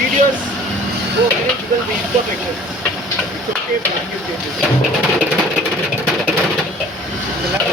Videos go very because we import like this. It's okay if language changes.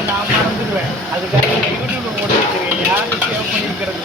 நான் மறந்துடுவேன். அதுக்காக யூடியூப்ல போட்டு வச்சிருக்கேன். யாரும் சேவ் பண்ணிக்கிறது.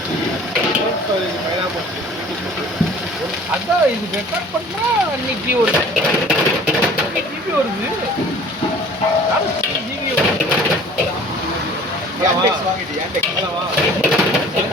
அதான் இது ரெக்கார்ட் பண்ணா அன்னைக்கு ஒரு ஜிபி வருது. ஜிபி வருது.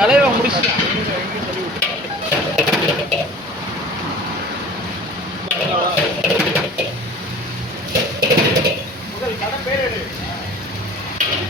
தலைவன் முடிச்சுட்டான்.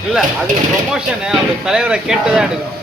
இல்ல அது ப்ரொமோஷன் அந்த தலைவரை கேட்டுதான் எடுக்கணும்.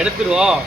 எடுத்துருவோம்.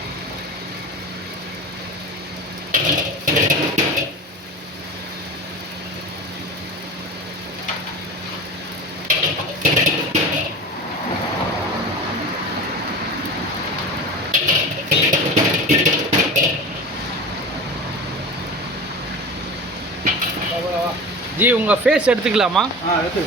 ஜி உங்க ஃபேஸ் எடுத்துக்கலாமா? எடுத்து